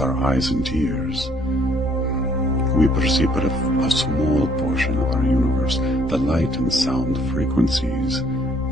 with our eyes and ears, we perceive but a small portion of our universe, the light and sound frequencies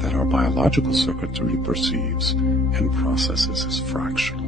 that our biological circuitry perceives and processes as fractional.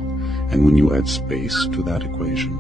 And when you add space to that equation,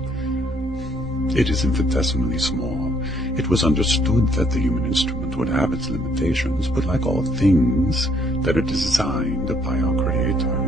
it is infinitesimally small. It was understood that the human instrument would have its limitations, but like all things that are designed by our Creator,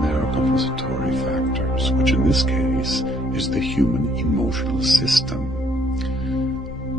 there are compensatory factors, which in this case is the human emotional system.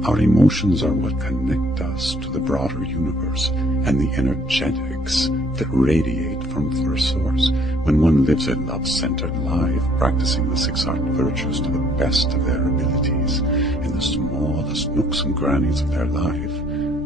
Our emotions are what connect us to the broader universe and the energetics that radiate from First Source. When one lives a love-centered life, practicing the 6 art virtues to the best of their abilities, in the smallest nooks and crannies of their life,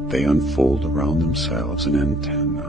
they unfold around themselves an antenna.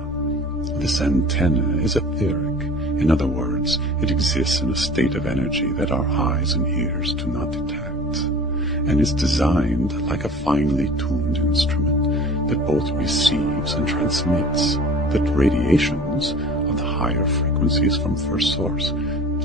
This antenna is etheric. In other words, it exists in a state of energy that our eyes and ears do not detect, and is designed like a finely tuned instrument that both receives and transmits the radiations of the higher frequencies from First Source.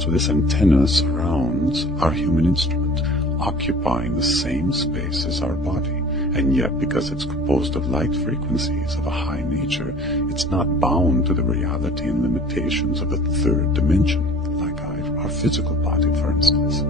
So this antenna surrounds our human instrument, occupying the same space as our body, and yet because it's composed of light frequencies of a high nature, it's not bound to the reality and limitations of a third dimension, like our physical body, for instance.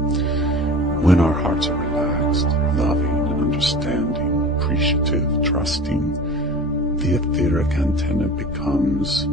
When our hearts are relaxed, loving and understanding, appreciative, trusting, the etheric antenna becomes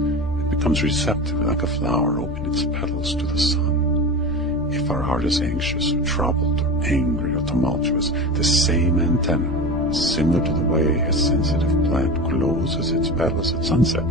receptive, like a flower opening its petals to the sun. If our heart is anxious or troubled or angry or tumultuous, the same antenna, similar to the way a sensitive plant closes its petals at sunset,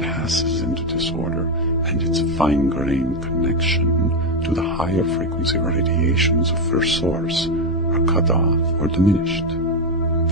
passes into disorder, and its fine-grained connection to the higher frequency radiations of First Source are cut off or diminished.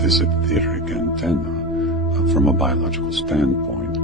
This etheric antenna, from a biological standpoint,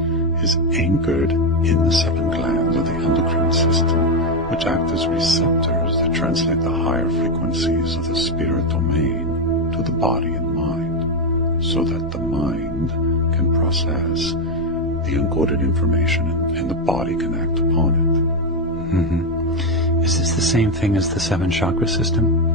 is anchored in the 7 glands of the endocrine system, which act as receptors that translate the higher frequencies of the spirit domain to the body and mind, so that the mind can process the encoded information and the body can act upon it. Mm-hmm. Is this the same thing as the 7 chakra system?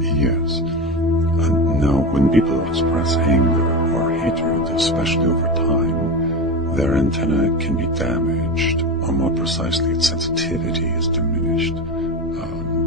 Yes. Now, when people express anger or hatred, especially over time, their antenna can be damaged, or more precisely, its sensitivity is diminished,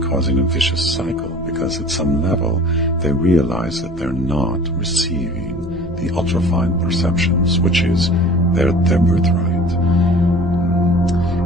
causing a vicious cycle, because at some level they realize that they're not receiving the ultrafine perceptions, which is their birthright.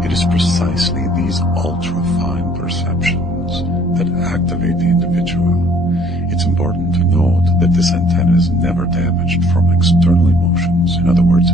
It is precisely these ultrafine perceptions that activate the individual. It's important to note that this antenna is never damaged from external emotions. In other words,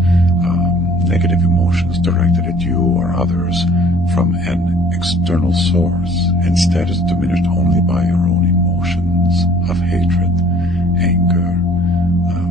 negative emotions directed at you or others from an external source. Instead, it's diminished only by your own emotions of hatred, anger,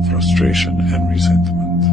frustration, and resentment.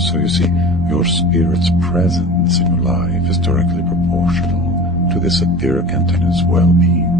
So you see, your spirit's presence in your life is directly proportional to this etheric antenna's well-being.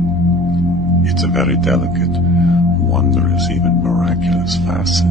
It's a very delicate, wondrous, even miraculous facet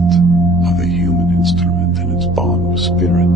of the human instrument and its bond with spirit.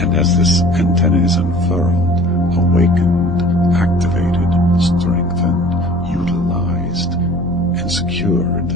And as this antenna is unfurled, awakened, activated, strengthened, utilized, and secured,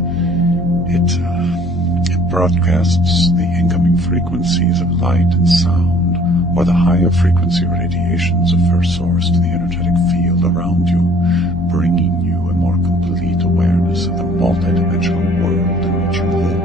it broadcasts the incoming frequencies of light and sound, or the higher frequency radiations of First Source, to the energetic field around you, bringing you a more complete awareness of the multidimensional world in which you live.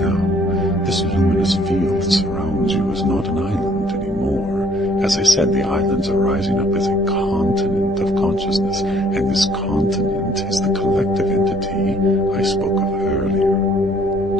Now, this luminous field that surrounds you is not an island anymore. As I said, the islands are rising up as a continent of consciousness, and this continent is the collective entity I spoke of earlier.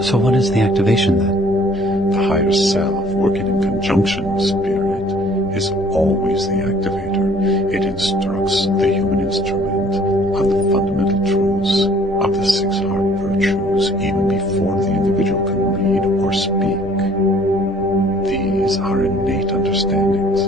So what is the activation then? The higher self, working in conjunction with spirit, is always the activator. It instructs the human instrument on the fundamental truths of the 6 heart virtues even before the individual can read or speak. These are innate understandings.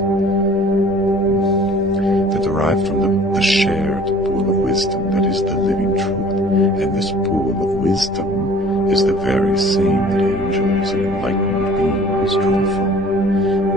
They derive from the shared pool of wisdom that is the living truth, and this pool of wisdom is the very same that angels and enlightened beings draw from.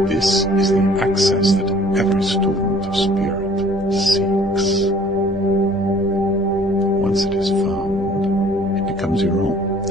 This is the access that every student of spirit seeks. Once it is found, it becomes your own.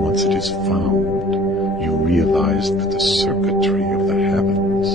Once it is found, you realize that the circuitry of the heavens,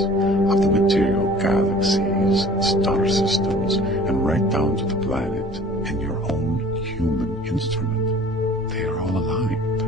of the material galaxies, star systems, and right down to the planet and your own human instrument, they are all aligned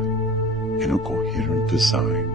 in a coherent design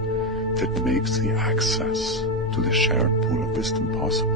that makes the access to the shared pool of wisdom possible.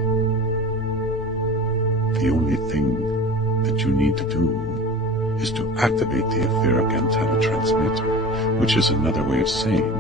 The only thing that you need to do is to activate the etheric antenna transmitter, which is another way of saying,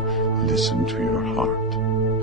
listen to your heart,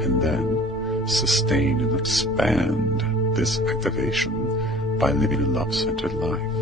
and then sustain and expand this activation by living a love-centered life.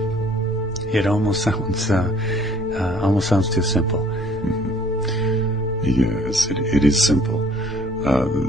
It almost sounds too simple. Yes, it is simple.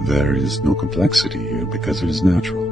There is no complexity here because it is natural.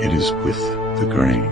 It is with the grain,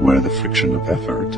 where the friction of effort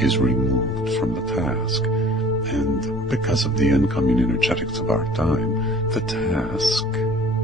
is removed from the task. And because of the incoming energetics of our time, the task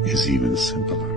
is even simpler.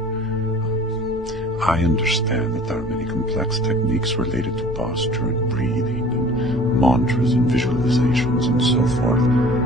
I understand that there are many complex techniques related to posture and breathing and mantras and visualizations and so forth.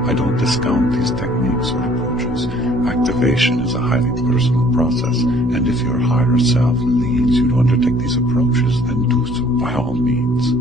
I don't discount these techniques or approaches. Activation is a highly personal process, and if your higher self leads you to undertake these approaches, then do so by all means.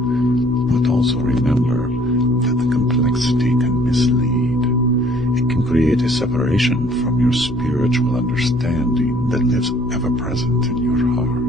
But also remember that the complexity can mislead. It can create a separation from your spiritual understanding that lives ever present in your heart.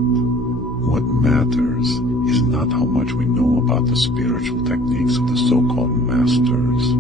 What matters is not how much we know about the spiritual techniques of the so-called masters,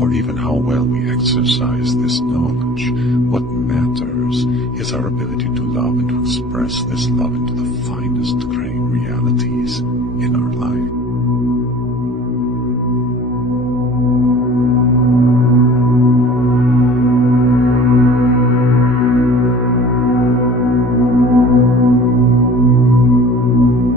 or even how well we exercise this knowledge. What matters is our ability to love and to express this love into the finest grain realities in our lives.